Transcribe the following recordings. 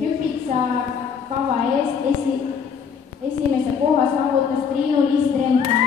Hüpitsa kava eest esimese koha saavutas Triinu-Liis Trendmann.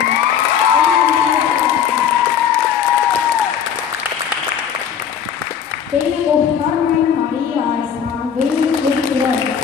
Teine koht Karmen Maria Aesmaa, võimelis võtti võetud.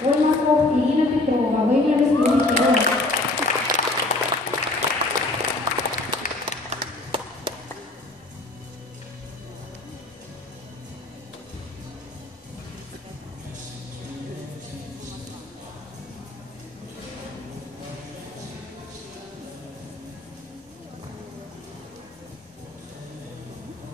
Kolmas koht Irina Petrova, võimelis võtti võetud.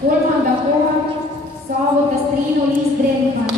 Kolmanda koha saavutas Triinu-Liis Trendmann.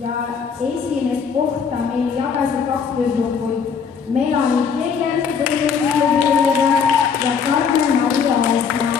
Ja esimest kohta meil jagasid kaks tüdrukut. Melanie Keller ja Karmen Maria Aesmaa.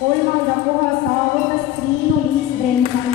Kolmanda koha saavutas Triinu-Liis Trendmann.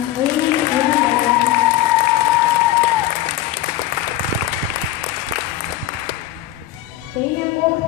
Teine koht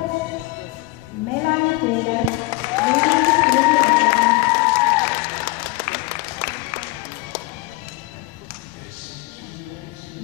Melanie Keller.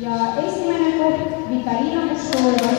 Ja esimene koht Vitalina Pušoleva.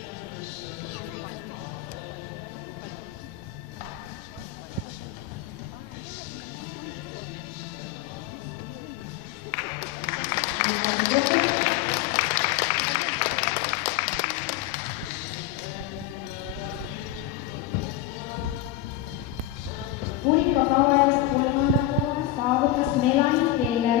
Puunika kava eest kolmanda koha saavutas Melanie Keller.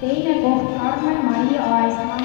Teine koht Karmen Maria Aesmaa.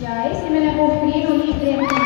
Ja esimene koht Triinu-Liis Trendmann.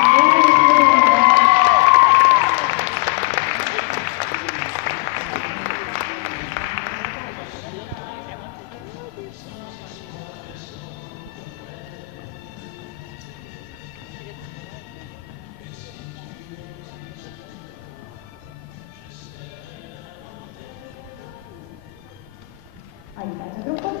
Aitäh tüdrukud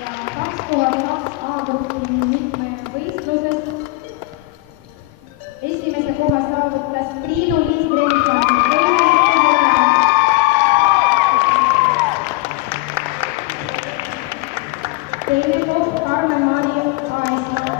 ja 2002 A-gruppi mitmevõistluses esimese koha saavutas Triinu-Liis Trendmann. Teine koht Karmen Maria Aesmaa.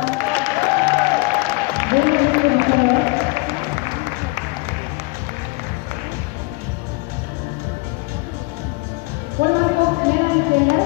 Kolmas koht Melanie Keller.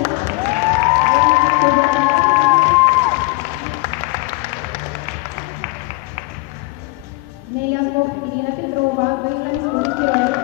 Neljas koht Irina Petrova, võistlemisvõistlusi roll.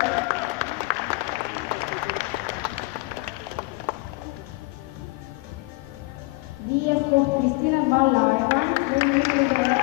Viies koht Kristina Vallaeva, võistlemisvõistlusi roll.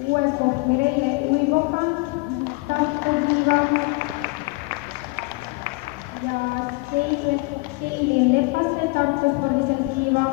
Kuues koht Mirelle Uiboka, Tartu-Tiiva. Ja seitsmes koht Keilin Lepaste, Tartu spordiseltsiiva.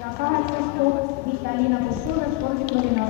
Ja kaheksas koht Vita Alina Puškova, spordiklubina